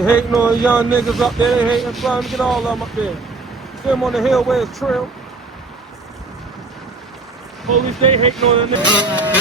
They hating on young niggas up there. They hating, trying to get all of them up there. Them on the Hillways Trail. Police, they hating on the niggas.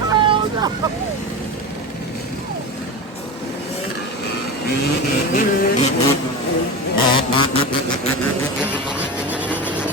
Oh no!